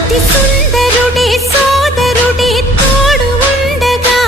అతి సుందరుడే సోదరుడే తోడు ఉండగా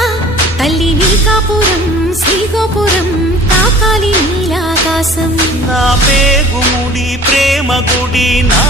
తల్లి నీకాపురం శ్రీగోపురం తాకాలి నీలాకాశం. నా పేగుముడి ప్రేమ గుడి నా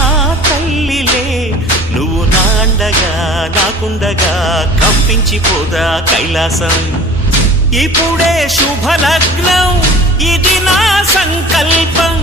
తల్లిలే, నువ్వు నాండగా నాకుండగా కంపించిపోదా కైలాసం. ఇప్పుడే శుభలగ్నం ఇది నా సంకల్పం,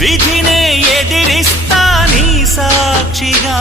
విధినే ఎదిరిస్తా నీ సాక్షిగా.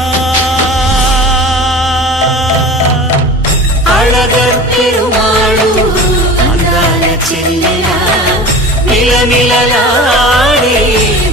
అళగర్ పెరుమాళు అందాల చెల్లెలా నిలనిలలాడే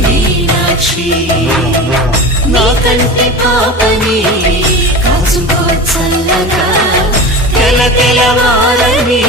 మీనాక్షి, నీ కంటి పాపని కాచుకో చల్లగా తెల తెలవారని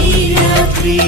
ఈ రాత్రి.